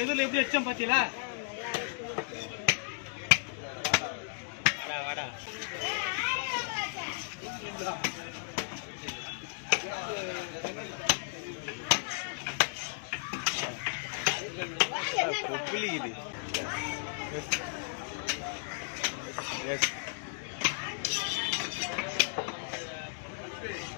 எதிரில் எப்படி வச்சோம் பார்த்தீங்களா?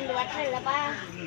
இந்த வட்டம் இல்லப்பா,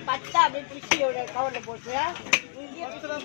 பச்சை அப்படியே பிடிச்சியோட கவர்ல போட்டு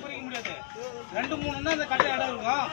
புரிக்க முடியாது. 2-3 தான் இந்த கட்டை இடம் இருக்கும்.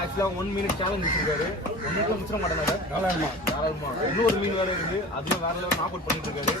ஆக்சுவலா 1 மினிட் சேலஞ்ச் வச்சிருக்காரு. 1 மினிட்ல முடிச்சிட மாட்டேனாரு. 4000 இன்னொரு மீன் வேலை இருக்கு. அதுல வேற லெவல் நாக் அவுட் பண்ணிட்டு இருக்காரு.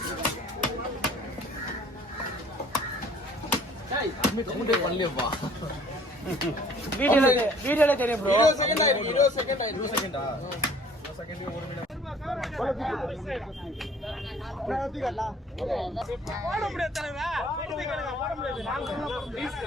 கவுண்டே பண்ணலையப்பா. வீடியோல தெரியும் ப்ரோ. 20 செகண்ட் ஆயிருக்கு. 20 செகண்டா? 1 செகண்ட் 1 மினிட். போட முடியாது தலைவா. போட முடியாது. நான் சொன்னா ப்ளீஸ்.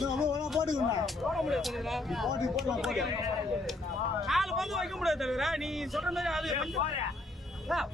நம்ம போடுங்க. போட முடியாது தலைவா. போடலாம். 4 பந்து வைக்க முடியாது தலைவா. நீ சொல்ற மாதிரி அது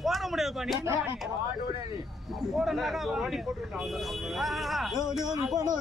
போட முடியாதுப்பா. நீ போடனாடா ஓடி போட்டுடா.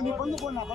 நீ பந்து போடணும்.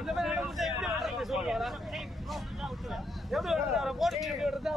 இந்த மாதிரி எப்படி சொல்றா? எப்படி வர போடி எடுத்து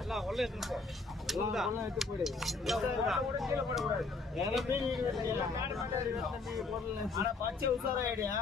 எல்லாம் ஒல்ல எடுத்து போடு. ஆனா பச்சை உசாராயிடியா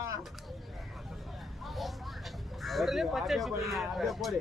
பச்சை போடு.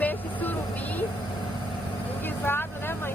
Peixe surubim, guisado, né, mãe?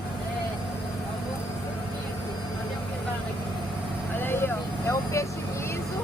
Olha aí, ó. É um peixe liso.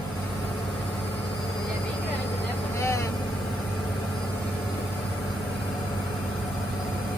Ele é bem grande, né?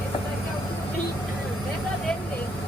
Esse daqui é o surubim verdadeiro mesmo.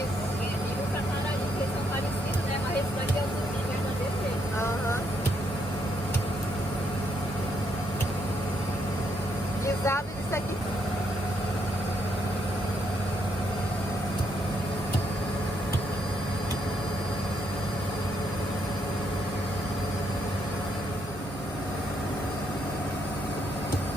Isso. Porque tem o catarari, que eles são parecidos, né? Mas esse daqui é o surubim verdadeiro mesmo. Aham. Guisado disso aqui.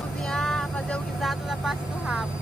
Cozinhar, fazer o guisado da parte do rabo.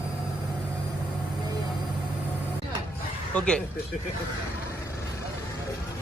Okay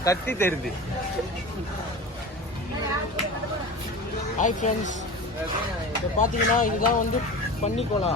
கத்தி தெரியுது. Hi friends, இப்போ பார்த்தீங்கன்னா இதுதான் வந்து பன்னிக்கோலா.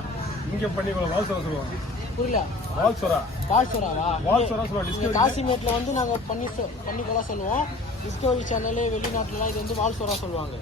இங்கே பன்னிக்கோலா வாசம் சொல்லுவாங்க. புரியல வால் சுறா பால் சுறாவா வால் சுறா சொல்லுவாங்க இங்க டிஸ்கவரி காசிமேட்டில் வந்து நாங்கள் பண்ணிக்கலாம் சொல்லுவோம். டிஸ்கவரி சேனலு வெளிநாட்டுலாம் இது வந்து வால் சுறா சொல்லுவாங்க.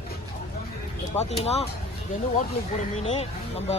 இது பார்த்தீங்கன்னா இது வந்து ஹோட்டலுக்கு போகிற மீன். நம்ம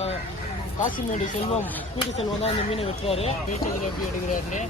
காசிமேடு செல்வம் ஸ்பீடு செல்வம் தான் இந்த மீனை வெட்டுறாரு. பேச்சதில் எப்படி எடுக்கிறாருன்னு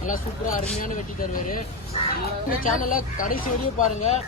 நல்லா சூப்பராக அருமையான வெட்டி தருவார். இந்த சேனலை கடைசி வரையே பாருங்கள்.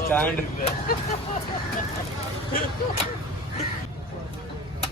ஸ்டாண்ட் இருக்கு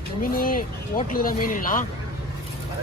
இந்த மீன் ஹோட்டலுக்கு தான் மீன் இல்லை.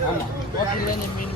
ஆமாம், ஹோட்டலுக்கு தான் இந்த மீன்.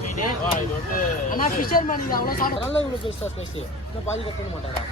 இது வந்து ஆனால் ஃபிஷர்மேன் இது அவ்வளோ சாப்பிட நல்லா இவ்வளோ பெருசாக ஸ்பைஸு இன்னும் பாதி கட் பண்ண மாட்டாரா?